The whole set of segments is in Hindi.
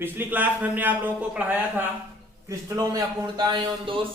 पिछली क्लास में हमने आप लोगों को पढ़ाया था क्रिस्टलों में अपूर्णता एवं दोष।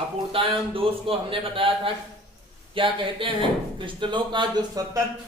अपूर्णता एवं दोष को हमने बताया था क्या कहते हैं, क्रिस्टलों का जो सतत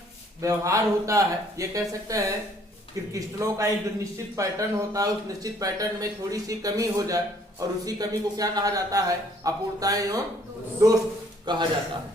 व्यवहार होता है, ये कह सकते हैं कि क्रिस्टलों का एक जो निश्चित पैटर्न होता है, उस निश्चित पैटर्न में थोड़ी सी कमी हो जाए और उसी कमी को क्या कहा जाता है, अपूर्णता एवं दोष कहा जाता है।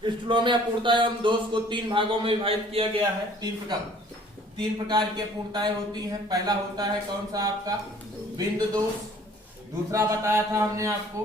क्रिस्टलों में अपूर्णता एवं दोष को तीन भागों में विभाजित किया गया है। तीन प्रकार की अपूर्णताएं होती हैं। पहला होता है कौन सा आपका, बिंदु दोष। दूसरा बताया था हमने आपको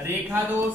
रेखा दोष,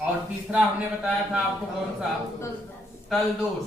और तीसरा हमने बताया था आपको कौन सा, तल दोष।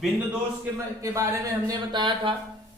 बिंदु दोष के बारे में हमने बताया था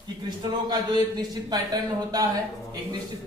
कि क्रिस्टलों का जो एक निश्चित पैटर्न होता है, एक निश्चित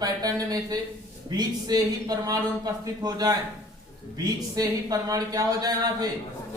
पैटर्न में से बीच से ही परमाणु अनुपस्थित हो जाए, बीच से ही परमाणु क्या हो जाए, यहाँ पे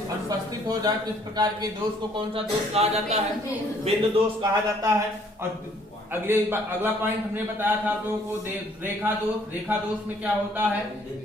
अनुपस्थित हो जाए, तो इस प्रकार के दोष को कौन सा दोष कहा जाता है, बिंदु दोष कहा जाता है। और अगला पॉइंट हमने बताया था आप लोगों को रेखा दोष। रेखा दोष में क्या होता है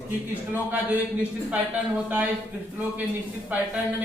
कि क्रिस्टलों का जो एक निश्चित पैटर्न होता है, इस क्रिस्टलों के निश्चित पैटर्न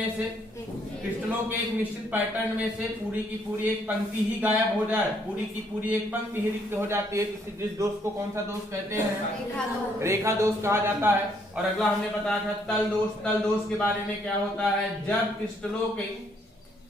में से पूरी की पूरी एक पंक्ति ही गायब हो जाए, पूरी की पूरी एक पंक्ति ही रिक्त हो जाती है, तो इस दोष को कौन सा दोष कहते हैं, रेखा दोष कहा जाता है। और अगला हमने बताया था तल दोष। तल दोष के बारे में क्या होता है, जब क्रिस्टलों के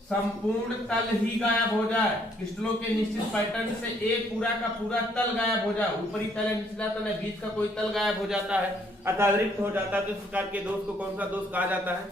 संपूर्ण तल ही गायब हो जाए, क्रिस्टलों के निश्चित पैटर्न से एक पूरा का पूरा तल गायब हो जाए, ऊपरी तल है, निचला तल है, बीच का कोई तल गायब हो जाता है, अतिरिक्त हो जाता है, तो इस प्रकार के दोष को कौन सा दोष कहा जाता है,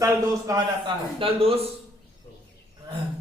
तल दोष कहा जाता है। तल दोष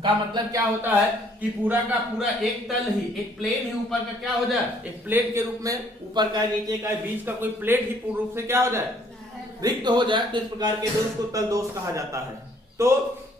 का मतलब क्या होता है कि पूरा का पूरा एक तल ही, एक प्लेन ही ऊपर का क्या हो जाए, एक प्लेट के रूप में, ऊपर का नीचे का बीच का कोई प्लेट ही पूर्ण रूप से क्या हो जाए, रिक्त हो जाए, तो इस प्रकार के दोष को तल दोष कहा जाता है। तो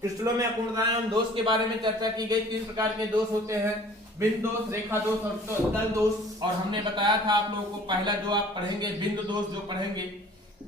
क्रिस्टलों में अपूर्णता एवं दोष के बारे में चर्चा की गई। तीन प्रकार के दोष होते हैं, बिंदु दोष, रेखा दोष और तल दोष। और हमने बताया था आप लोगों को, पहला जो आप पढ़ेंगे बिंदु दोष जो पढ़ेंगे,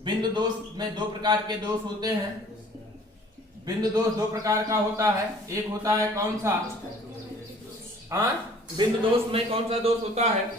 बिंदु दोष में दो प्रकार के दोष होते हैं। बिंदु दोष दो प्रकार का होता है, एक होता है कौन सा, बिंदु दोष में कौन सा दोष होता है,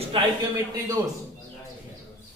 स्टाइकियोमेट्री दोष।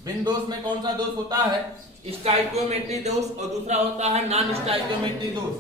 बिंदु दोष में कौन सा दोष होता है, स्टाइकियोमेट्री दोष, और दूसरा होता है नॉन स्टाइकियोमेट्री दोष।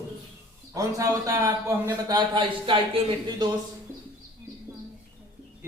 कौन सा होता है आपको हमने बताया था, स्टाइकियोमेट्री दोष।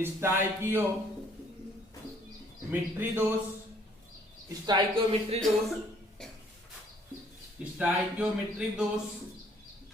स्टाइकियोमेट्री दोष, स्टाइकियोमेट्री दोष, स्टाइकियोमेट्री दोष।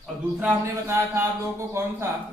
और दूसरा हमने बताया था आप लोगों को कौन सा,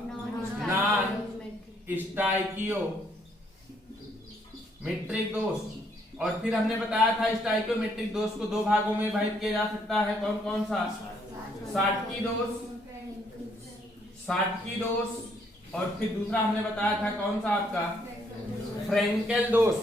नॉन स्टाइकियोमेट्रिक दोष। और फिर हमने बताया था स्टाइकियोमेट्रिक दोष को दो भागों में विभाजित किया जा सकता है, कौन कौन सा, साटकी दोष, साटकी दोष, और फिर दूसरा हमने बताया था कौन सा आपका, फ्रेंकेल दोष।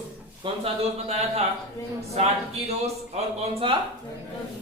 कौन सा दोष बताया था, साटकी दोष, और कौन सा,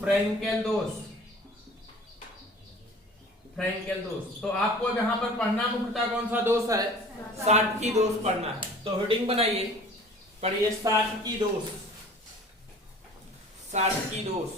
फ्रेंकेल दोष, फ्रेंकेल दोष। तो आपको यहाँ पर पढ़ना मुख्यतः कौन सा दोष है, साटकी दोष पढ़ना है। तो हेडिंग बनाइए, पढ़िए साटकी दोष, साटकी दोष।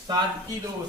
साटकी दोष,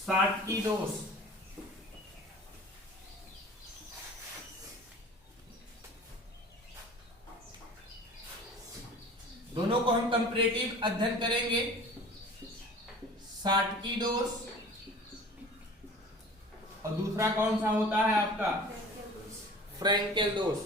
साटकी दोष। दोनों को हम कंपैरेटिव अध्ययन करेंगे, साटकी दोष और दूसरा कौन सा होता है आपका, फ्रेंकेल दोष।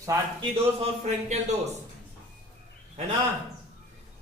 साटकी दोष और फ्रेंकेल दोष है ना,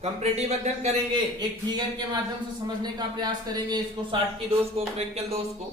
कंपैरेटिव अध्ययन करेंगे, एक फिगर के माध्यम से समझने का प्रयास करेंगे इसको, साटकी दोष को, फ्रेंकेल दोष को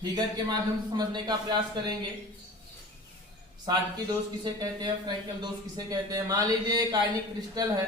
फिगर के माध्यम से समझने का प्रयास करेंगे। साटकी दोष किसे कहते हैं, फ्रेंकेल दोष किसे कहते हैं। मान लीजिए एक आयनिक क्रिस्टल है,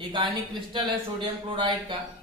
एक आयनिक क्रिस्टल है सोडियम क्लोराइड का,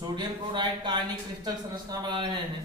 सोडियम क्लोराइड का आयनिक क्रिस्टल संरचना बना रहे हैं,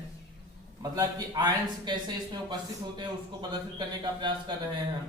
मतलब कि आयंस कैसे इसमें उपस्थित होते हैं उसको प्रदर्शित करने का प्रयास कर रहे हैं हम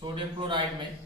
सोडियम क्लोराइड में।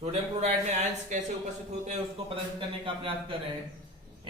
सोडियम क्लोराइड में आयंस कैसे उपस्थित होते हैं उसको प्रदर्शित करने का प्रयास कर रहे हैं।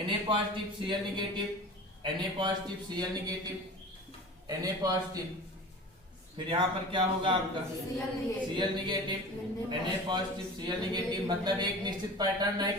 Na positive Cl negative, Na positive Cl negative, Na positive, फिर यहाँ पर क्या होगा आपका Cl negative, Na positive Cl negative, मतलब एक निश्चित पैटर्न है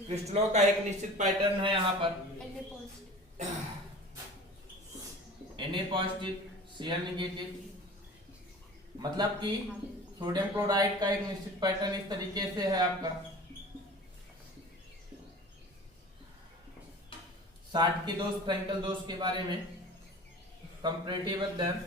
क्रिस्टलों का एक निश्चित पैटर्न है यहाँ पर Na पॉजिटिव Cl नेगेटिव, मतलब कि सोडियम क्लोराइड का एक निश्चित पैटर्न इस तरीके से है आपका। 60 की दोष फ्रैंकल दोष के बारे में कंपैरेटिव अध्ययन,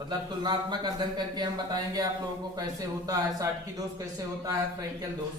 मतलब तुलनात्मक अध्ययन करके हम बताएंगे आप लोगों को कैसे होता है 60 की दोष, कैसे होता है फ्रैंकल दोष।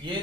ये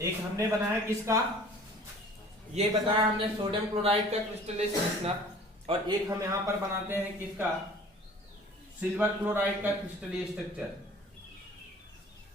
एक हमने बनाया किसका, ये बताया हमने सोडियम क्लोराइड का क्रिस्टलीय संरचना, और एक हम यहाँ पर बनाते हैं किसका, सिल्वर क्लोराइड का क्रिस्टलीय स्ट्रक्चर।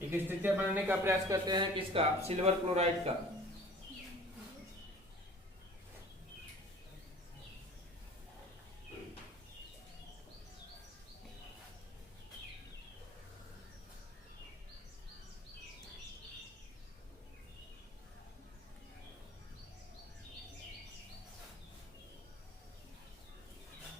एक स्ट्रक्चर बनाने का प्रयास करते हैं किसका, सिल्वर क्लोराइड का।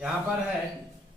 यहाँ पर है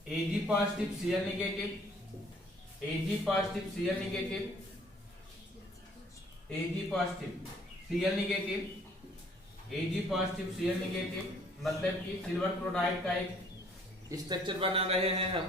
Ag positive Cl negative, Ag positive Cl negative, Ag positive Cl negative, Ag positive Cl negative, मतलब कि सिल्वर क्लोराइड का एक स्ट्रक्चर बना रहे हैं हम।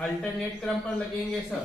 अल्टरनेट क्रम पर लगेंगे सब,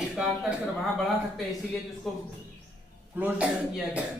एकांतर क्रम वहां बढ़ा सकते हैं, इसीलिए तो इसको क्लोज किया गया।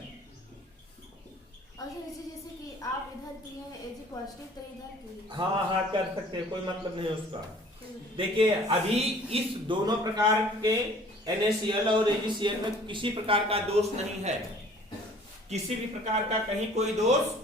और जैसे कि आप इधर किए हैं Ag पॉजिटिव तो इधर किए, हाँ कर सकते हैं, कोई मतलब नहीं उसका। देखिए अभी इस दोनों प्रकार के NaCl और AgCl में किसी प्रकार का दोष नहीं है, किसी भी प्रकार का कहीं कोई दोष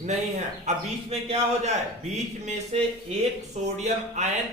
नहीं है। अब बीच में क्या हो जाए, बीच में से एक सोडियम आयन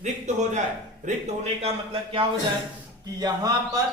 रिक्त हो जाए। रिक्त होने का मतलब क्या हो जाए कि यहाँ पर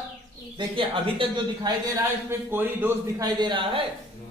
देखिए अभी तक जो दिखाई दे रहा है इसमें कोई दोष दिखाई दे रहा है,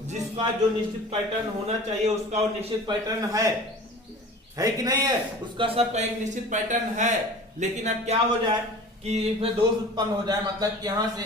जिसका जो निश्चित पैटर्न होना चाहिए उसका वो निश्चित पैटर्न है कि नहीं है, उसका सबका एक निश्चित पैटर्न है। लेकिन अब क्या हो जाए कि इसमें दोष उत्पन्न हो जाए, मतलब कि यहाँ से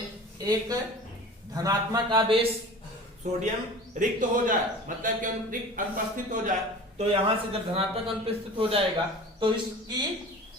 एक धनात्मक आवेश सोडियम रिक्त हो जाए, मतलब कि अनुपस्थित हो जाए। तो यहाँ से जब धनात्मक अनुपस्थित हो जाएगा तो इसकी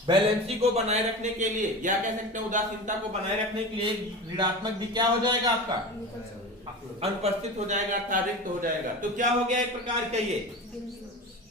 बैलेंसी को बनाए रखने के लिए, या कह सकते हैं उदासीनता को बनाए रखने के लिए ऋणात्मक भी क्या हो जाएगा आपका, अनुपस्थित हो जाएगा, अर्थात रिक्त हो जाएगा। तो क्या हो गया, एक प्रकार का ये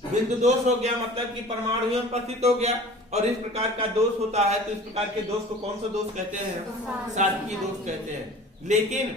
बिंदु दोष हो गया, मतलब कि परमाणु ही अनुपस्थित हो गया। और इस प्रकार का दोष होता है तो इस प्रकार के दोष को कौन सा दोष कहते हैं, सादगी दोष कहते हैं। लेकिन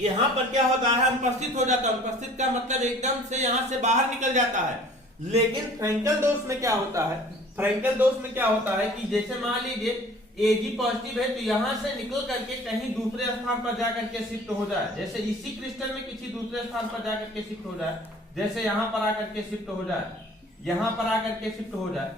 यहाँ पर क्या होता है, अनुपस्थित हो जाता है। अनुपस्थित का मतलब एकदम से यहाँ से बाहर निकल जाता है। लेकिन फ्रैंकल दोष में क्या होता है, फ्रैंकल दोष में क्या होता है कि जैसे मान लीजिए Ag पॉजिटिव है तो यहाँ से निकल करके कहीं दूसरे स्थान पर जाकर के शिफ्ट हो जाए, जैसे इसी क्रिस्टल में किसी दूसरे स्थान पर जाकर के शिफ्ट हो जाए, जैसे यहाँ पर आकर के शिफ्ट हो जाए, यहाँ पर आकर के शिफ्ट हो जाए,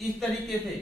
इस तरीके से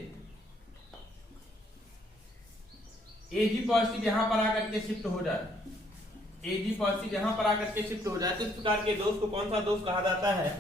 Ag पॉजिटिव यहाँ पर आकर के शिफ्ट हो जाए, Ag पॉजिटिव यहाँ पर आकर के शिफ्ट हो जाए, तो इस प्रकार के दोष को कौन सा दोष कहा जाता है,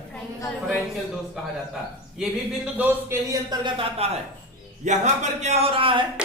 फ्रैंकल दोष कहा जाता है। ये भी बिंदु दोष के ही अंतर्गत आता है। यहाँ पर क्या हो रहा है,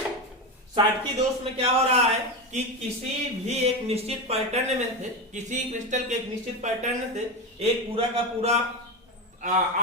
साटकी दोष में क्या हो रहा है कि किसी भी एक निश्चित पैटर्न में से, किसी क्रिस्टल के एक निश्चित पैटर्न से एक पूरा का पूरा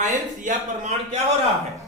आयंस या परमाणु क्या हो रहा है,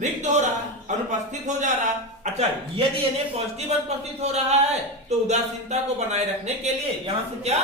रिक्त हो रहा है, अनुपस्थित हो जा रहा है। अच्छा, यदि Na पॉजिटिव अनुपस्थित हो रहा है तो उदासीनता को बनाए रखने के लिए यहां से क्या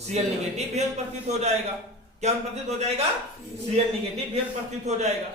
Cl नेगेटिव भी अनुपस्थित हो जाएगा। क्या अनुपस्थित हो जाएगा? Cl नेगेटिव भी अनुपस्थित हो जाएगा,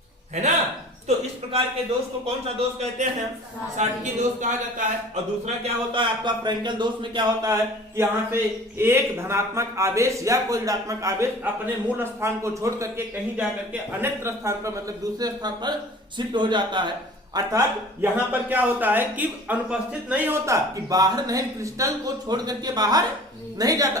है ना। तो इस प्रकार के दोष को कौन सा दोष कहते हैं? साटकी दोष कहा जाता है। और दूसरा क्या होता है आपका फ्रैंकल दोष में क्या होता है कि यहाँ पे एक धनात्मक आवेश या कोई ऋणात्मक आवेश अपने मूल स्थान को छोड़ करके कहीं जाकर के अन्यत्र स्थान पर मतलब दूसरे स्थान पर शिफ्ट हो जाता है। अर्थात यहाँ पर क्या होता है कि अनुपस्थित नहीं होता, कि बाहर नहीं, क्रिस्टल को छोड़ करके बाहर नहीं जाता,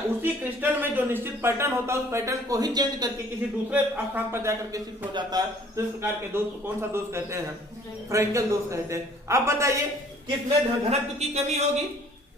उसी क्रिस्टल में जो निश्चित पैटर्न होता है उस पैटर्न को ही चेंज करके किसी दूसरे स्थान पर जाकर के शिफ्ट हो जाता है। तो इस प्रकार के दोष को कौन सा दोष कहते हैं? फ्रैंकल दोष कहते हैं। अब बताइए किसमें घनत्व की कमी होगी?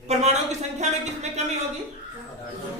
परमाणुओं की संख्या में किसमें कमी होगी?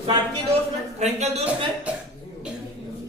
साटकी दोष में। फ्रैंकल दोष में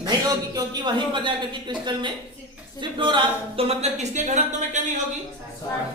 नहीं होगी, क्योंकि वहीं पर जाकर के क्रिस्टल में शिफ्ट हो रहा। तो मतलब किसके घनत्व में कमी होगी?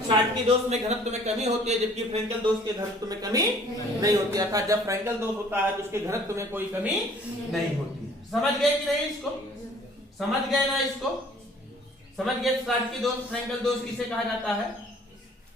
साटकी दोष में घनत्व में कमी होती है, जबकि फ्रैंकल दोष के घनत्व में कमी नहीं होती है। अर्थात जब फ्रैंकल दोष होता है तो उसके घनत्व में कोई कमी नहीं होती है। समझ गए कि नहीं? इसको समझ गए ना? इसको समझ गए? साटकी दोष फ्रैंकल दोष किसे कहा जाता है?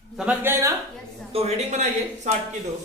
समझ गए ना? तो हेडिंग बनाइए साटकी दोष।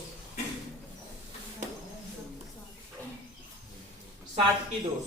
साटकी दोष,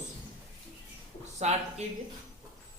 साटकी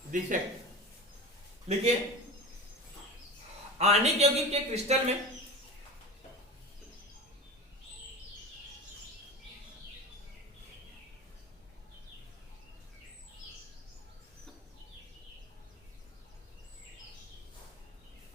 डिफेक्ट लिखिए। आणिक यौगिक के क्रिस्टल में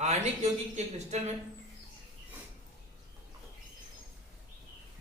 आणिक यौगिक के क्रिस्टल में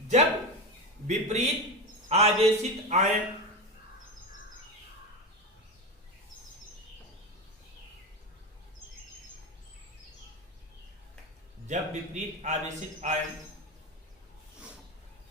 जब विपरीत आवेशित आयन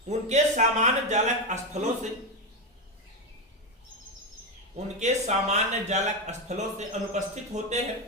उनके सामान्य जालक स्थलों से अनुपस्थित होते हैं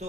तो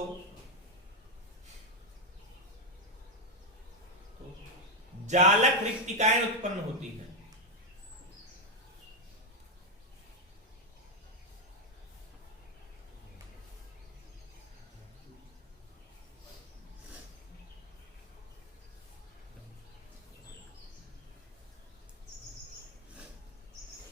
जालक रिक्तिकाएं उत्पन्न होती हैं।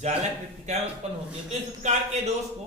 जालक रिक्तिकाएं उत्पन्न होती है। तो इस प्रकार के दोष को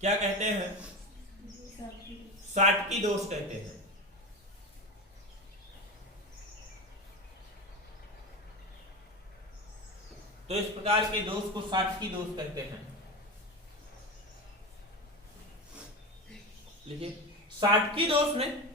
क्या कहते हैं? साटकी दोष कहते हैं। तो इस प्रकार के दोष को साटकी दोष कहते हैं। लिखिए, साटकी दोष में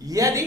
यदि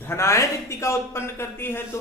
धनायन रिक्तिका उत्पन्न करती है तो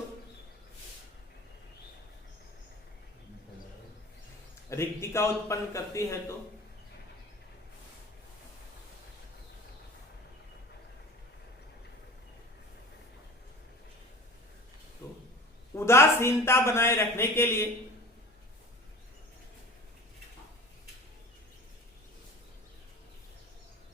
उदासीनता बनाए रखने के लिए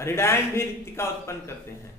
ऋणायन भी रिक्तिका उत्पन्न करते हैं।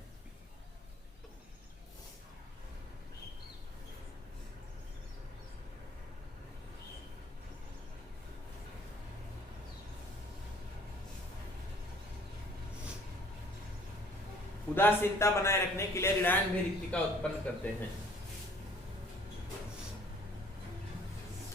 उदासीनता बनाए रखने के लिए ऋणायन भी रिक्तिका उत्पन्न करते हैं।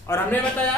और हमने बताया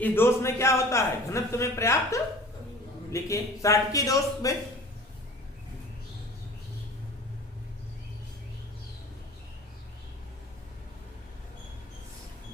इस दोष में क्या होता है? घनत्व में पर्याप्त। लिखिए, साटकी दोष में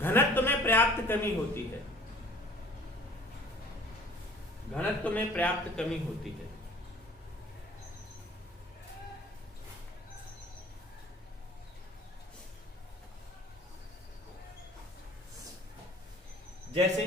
घनत्व में पर्याप्त कमी होती है। घनत्व में पर्याप्त कमी होती है। जैसे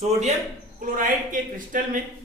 सोडियम क्लोराइड के क्रिस्टल में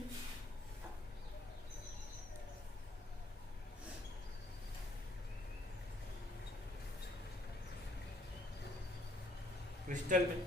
क्रिस्टल में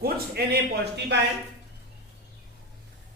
कुछ Na पॉजिटिव आयन,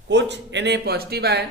कुछ Na पॉजिटिव आयन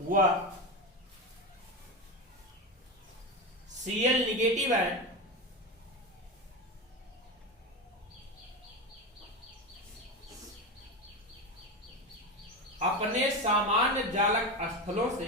व Cl निगेटिव आयन अपने सामान्य जालक स्थलों से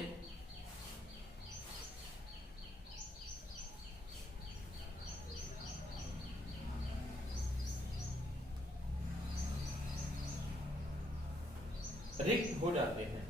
रिक्त हो जाते हैं।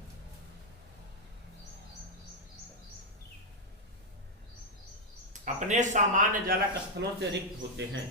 अपने सामान्य जालक स्थलों से रिक्त होते हैं।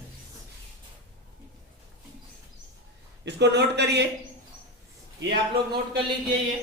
इसको नोट करिए, ये आप लोग नोट कर लीजिए, ये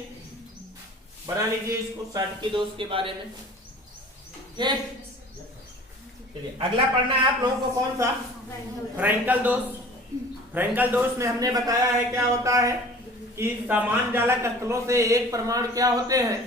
बना लीजिए इसको साटकी दोष के बारे में। ठीक, चलिए अगला पढ़ना है आप लोगों को कौन सा, फ्रैंकल दोष। फ्रैंकल दोष में हमने बताया है क्या होता है कि समान जालक स्थलों से एक परमाणु क्या होते हैं,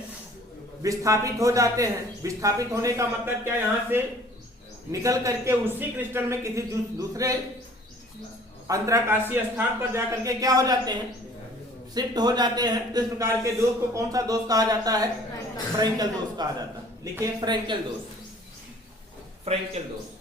विस्थापित हो जाते हैं। विस्थापित होने का मतलब क्या, यहां से निकल करके उसी क्रिस्टल में किसी दूसरे अंतराकाशीय स्थान पर जाकर के क्या हो जाते हैं, शिफ्ट हो जाते हैं। तो इस प्रकार के दोष को कौन सा दोष कहा जाता है, फ्रैंकल दोष कहा जाता है। लिखिए फ्रैंकल दोष, फ्रैंकल दोष।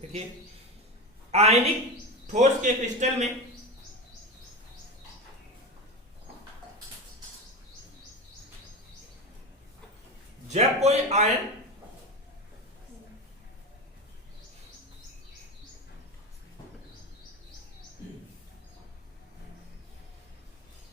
देखिए आयनिक ठोस के क्रिस्टल में जब कोई आयन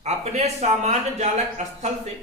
अपने सामान्य जालक स्थल से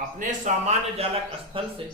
अपने सामान्य जालक स्थल से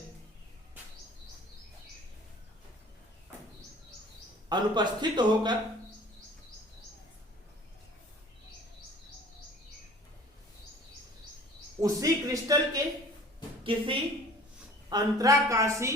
अनुपस्थित होकर उसी क्रिस्टल के किसी अंतराकाशी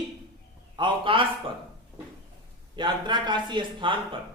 अवकाश पर या अंतराकाशी स्थान पर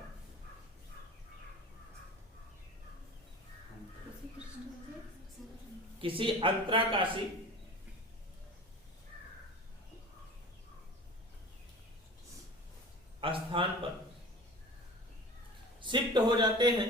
किसी अंतराकाशी स्थान पर शिफ्ट हो जाते हैं,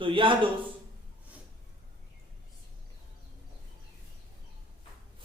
तो यह दोष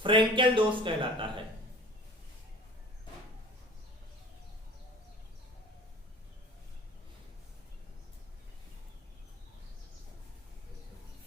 फ्रैंकल दोष कहलाता है।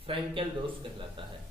फ्रैंकल दोष कहलाता है।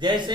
जैसे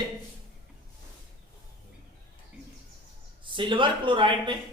सिल्वर क्लोराइड में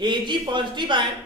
Ag पॉजिटिव आयन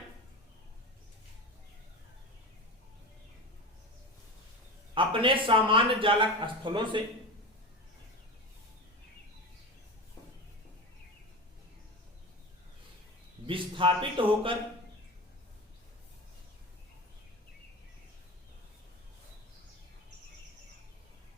अपने सामान्य जालक स्थलों से विस्थापित होकर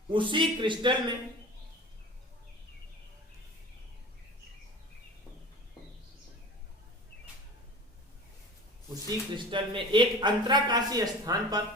उसी क्रिस्टल में एक अंतराकाशीय स्थान पर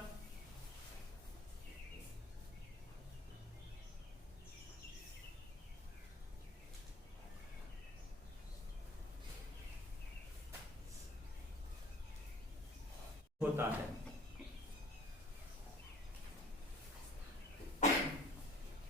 होता है।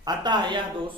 अतः यह दोष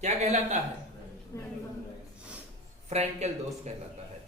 क्या कहलाता है, फ्रैंकल दोष कहलाता है।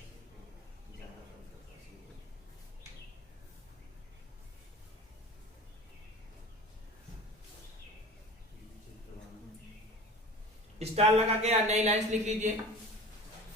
स्टार लगा के या नई लाइन्स लिख लीजिए।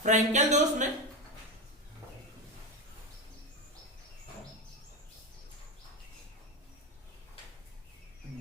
फ्रैंकल दोष में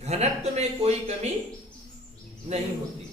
घनत्व में कोई कमी नहीं होती।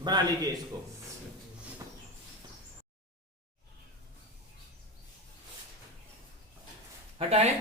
बना लीजिए इसको। हटाएं।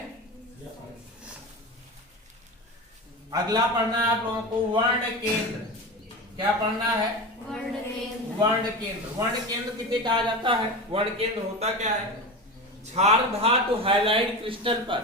अगला पढ़ना है आप लोगों को वर्ण केंद्र। क्या पढ़ना है? वर्ण केंद्र। वर्ण केंद्र किसे कहा जाता है? वर्ण केंद्र होता क्या है? क्षार धातु हाइलाइट क्रिस्टल पर,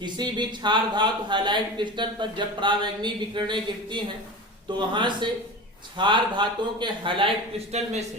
किसी भी क्षार धातु हाइलाइट क्रिस्टल पर जब परावैंगनी विकिरणें गिरती हैं तो वहां से क्षार धातुओं के हाइलाइट क्रिस्टल में से,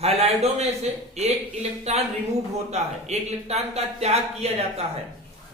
हाइलाइडों में से एक इलेक्ट्रॉन रिमूव होता है, एक इलेक्ट्रॉन का त्याग किया जाता है।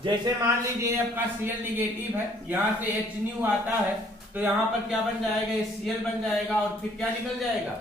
जैसे मान लीजिए आपका Cl निगेटिव है, यहाँ से H आता है तो यहाँ पर क्या बन जाएगा? Cl बन जाएगा और फिर क्या निकल जाएगा?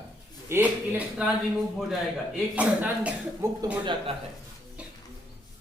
एक इलेक्ट्रॉन रिमूव हो जाएगा, एक इलेक्ट्रॉन मुक्त हो जाता है,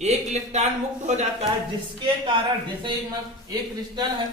एक इलेक्ट्रॉन मुक्त हो जाता है, जिसके कारण जैसे एक क्रिस्टल है,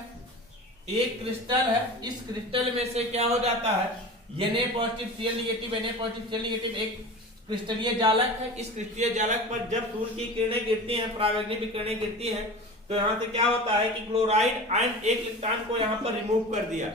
एक क्रिस्टल है, इस क्रिस्टल में से क्या हो जाता है? Na positive Cl negative, Na positive Cl negative एक क्रिस्टलीय जालक है। इस क्रिस्टलीय जालक पर जब सूर्य की किरणें गिरती हैं, परावैंगनी विकिरणें गिरती हैं, तो यहाँ से क्या होता है कि क्लोराइड आयन एक इलेक्ट्रॉन को यहाँ पर रिमूव कर दिया,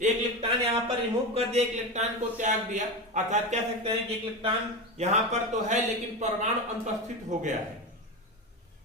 एक इलेक्ट्रॉन यहाँ पर रिमूव कर दिया, एक इलेक्ट्रॉन को त्याग दिया। अर्थात कह सकते हैं कि एक इलेक्ट्रॉन यहाँ पर तो है लेकिन परमाणु अनुपस्थित हो गया है,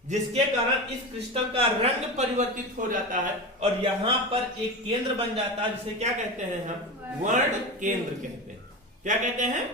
जिसके कारण इस क्रिस्टल का रंग परिवर्तित हो जाता है और यहाँ पर एक केंद्र बन जाता है, जिसे क्या कहते हैं? हम वर्ण केंद्र कहते हैं। क्या कहते हैं?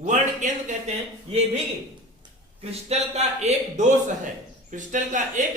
वर्ण केंद्र कहते हैं। ये भी क्रिस्टल का एक दोष है, क्रिस्टल का एक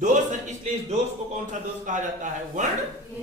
दोष है, इसलिए इस दोष को कौन सा दोष कहा जाता है? वर्ण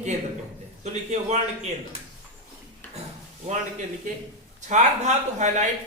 केंद्र कहते हैं। तो लिखिए वर्ण केंद्र। वर्ण केंद्र लिखिए क्षार धातु हाइलाइट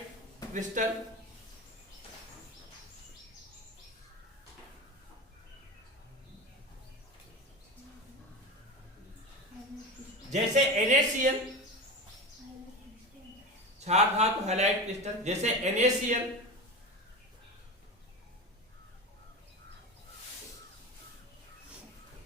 क्रिस्टल, जैसे NaCl, क्षार धातु हाइलाइट क्रिस्टल जैसे NaCl,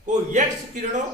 को यक्ष किरणों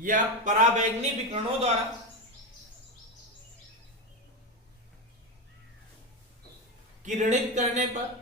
या परावैंगनी विकिरणों द्वारा किरणित करने पर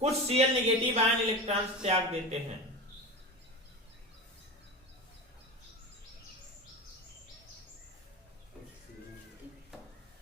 कुछ Cl निगेटिव आयन इलेक्ट्रॉन त्याग देते हैं।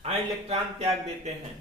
आयन इलेक्ट्रॉन त्याग देते हैं।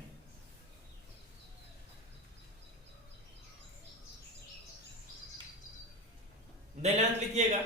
दैलांत लिखिएगा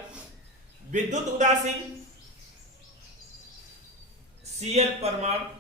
विद्युत उदासीन Cl परमाणु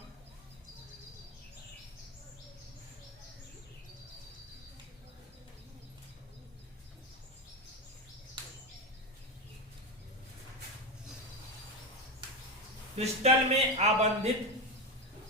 क्रिस्टल में आबंधित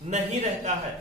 नहीं रहता है।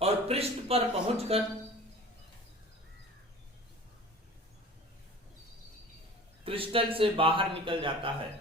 और पृष्ठ पर पहुंचकर क्रिस्टल से बाहर निकल जाता है।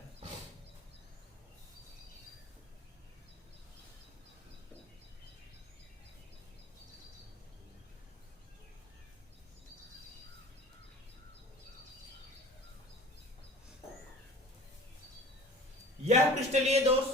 यह क्रिस्टलीय दोष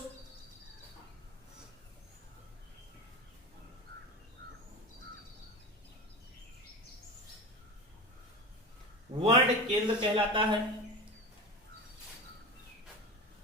वर्ण केंद्र कहलाता है।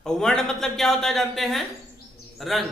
और वर्ण मतलब क्या होता है जानते हैं? रंग।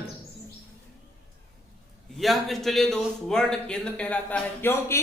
यह क्रिस्टलीय दोष वर्ण केंद्र कहलाता है, क्योंकि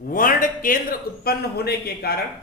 वर्ण केंद्र उत्पन्न होने के कारण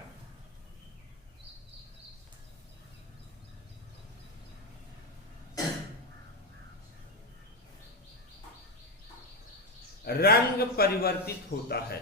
रंग परिवर्तित होता है।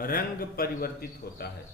रंग परिवर्तित होता है।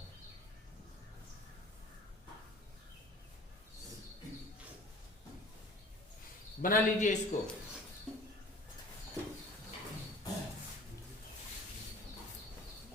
बना लीजिए इसको।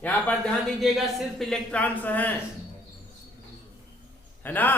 यहां पर ध्यान दीजिएगा, सिर्फ इलेक्ट्रॉन्स हैं, है ना,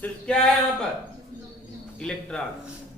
सिर्फ क्या है यहां पर, इलेक्ट्रॉन।